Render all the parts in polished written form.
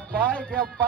บไปเก็บไป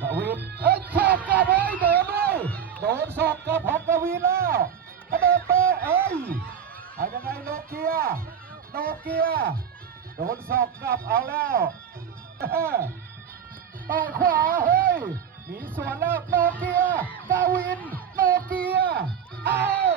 กวินเอ้ยชอบกับเอ้ยโดนเลยโดนศอกกับของกวินแล้วกระโดดเตะเอ้ยเอายังไงโนเกียโดนศอกกลับเอาแล้วต่อยขวาเฮ้ยมีสวนแล้วโนเกียกวินโนเกียอ้าว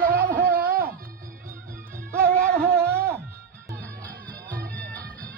ระวังหัว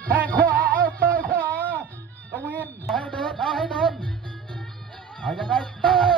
แทงขวาเอาต่อยขวากวินให้เดินเอายังไงต่อย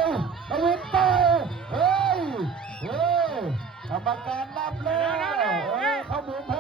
กวินต่อยเฮ้ยกรรมการนับแล้วเข้ามุมเพ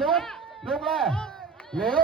ลุกเลยเร็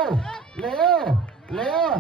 ว